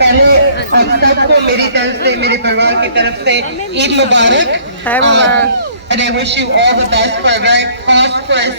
पहले आप सबको मेरी तरफ से, मेरे परिवार की तरफ से ईद मुबारक. And I wish you all the best for a very prosperous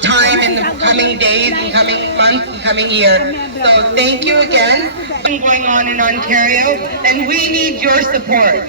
time in the coming days and coming months and coming year. So thank you again. Going on in Ontario, and we need your support.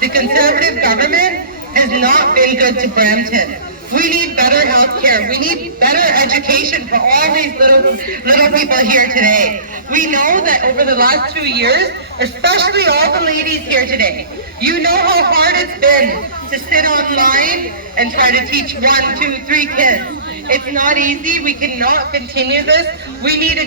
The Conservative government has not been good to Brampton. We need better health care. We need better education for all these little people here today. We know that over the last 2 years, especially all the ladies here today, you know how hard it's been to sit online and try to teach 1, 2, 3 kids. It's not easy. We cannot continue this. We need a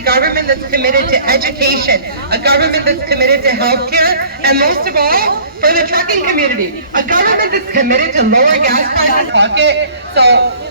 government that's committed to education, a government that's committed to healthcare, and most of all, for the trucking community, a government that's committed to lower gas prices pocket. So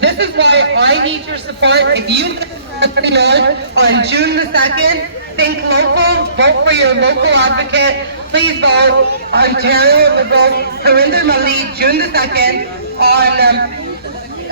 this is why I need your support. If you on June the 2nd, think local, vote for your local advocate. Please vote Ontario Liberal Harinder Mali, June the 2nd.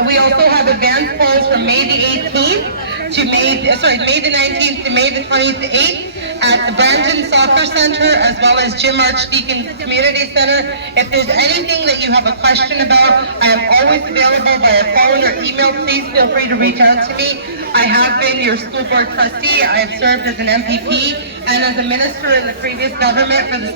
We also have advance polls from May the 18th to May the 19th to May the 28th at the Brampton Soccer Center, as well as Jim Archdeacon Community Center. If there's anything that you have a question about, I am always available via phone or email. Please feel free to reach out to me. I have been your school board trustee. I have served as an MPP and as a minister in the previous government for the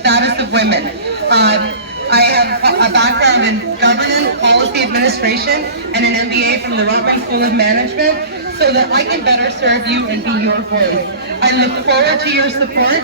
status of women. I have a background in governance, policy administration, and an MBA from the Brampton School of Management, so that I can better serve you and be your voice. I look forward to your support,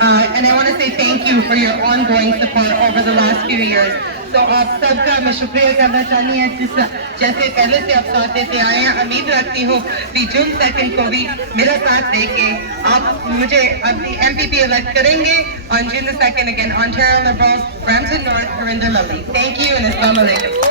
and I want to say thank you for your ongoing support over the last few years. So आप सबका मैं शुक्रिया करना चाहती हूँ, जैसे पहले से आप साथ देते आए हैं. उम्मीद रखती हूँ कि जून 2 को भी मेरा साथ देके आप मुझे अपनी MPP elect करेंगे on June the 2nd again. Ontario Liberals, Brampton North, Harinder Mali. Thank you and Assalamu alaikum.